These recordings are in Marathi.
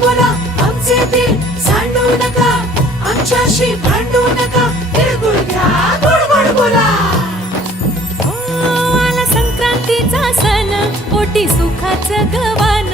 बोला आमचे दिल सांडू नका, आमच्याशी भांडू नका, तिळगुळ घ्या गोड गोड बोला. आला संक्रांतीचा सण, पोटी सुखाचं गवान.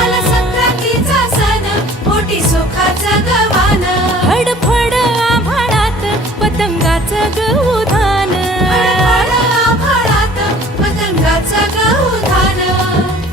आला संक्रांतीचा सण, पोटी सुखाचं गवान. फडफड आभाळात पतंगाचं गौधान. फडफड आभाळात पतंगाचं गौधान.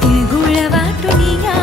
तिळगुळ वाटून या,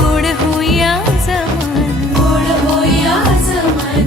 गोड होईया जमान. गोड होईया जमान.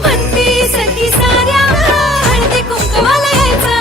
म्हणती सखी साऱ्या हळदी कुंकवाला यायचं.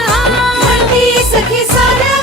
म्हणती सखी साऱ्या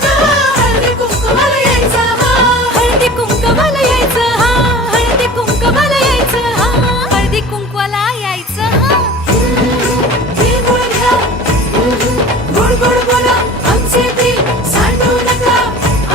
हळदी कुंकवाला यायचं. हळदी कुंकवाला यायचं. हळदी कुंकवाला यायचं. हळदी कुंकवाला यायचं. तिळगुळ घ्या गोड गोड बोला आमचे दिल सांडू नका,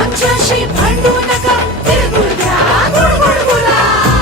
आमच्याशी भांडू नका, तिळगुळ घ्या गोड गोड बोला.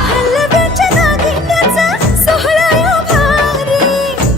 हलव्याच्या नागिण्याचा सोहळा यो भारी.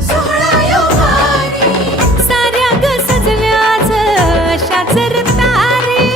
सोहळा यो भारी. साऱ्या ग सजल्या आज अशाच रतारी.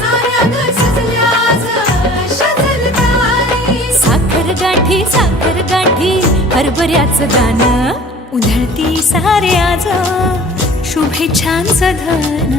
साऱ्या ग सजल्या आज अशाच रतारी. साखर गाठी हरभऱ्याचं दाणं. उधळती सारे आज शुभेच्छांचं धन.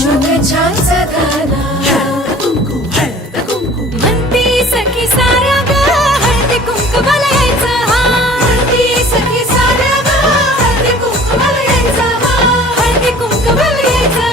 शुभेच्छांचं धन. हळद कुंकू हळद कुंकू. म्हणती सखी साऱ्या ग हळदी कुंकवाला यायचं. म्हणती सखी साऱ्या हळदी कुंकवाला यायचं. हळदी कुंकवाला यायचं.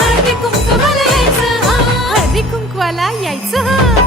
हळदी कुंकवाला यायचं. हळदी कुंकवाला यायचं.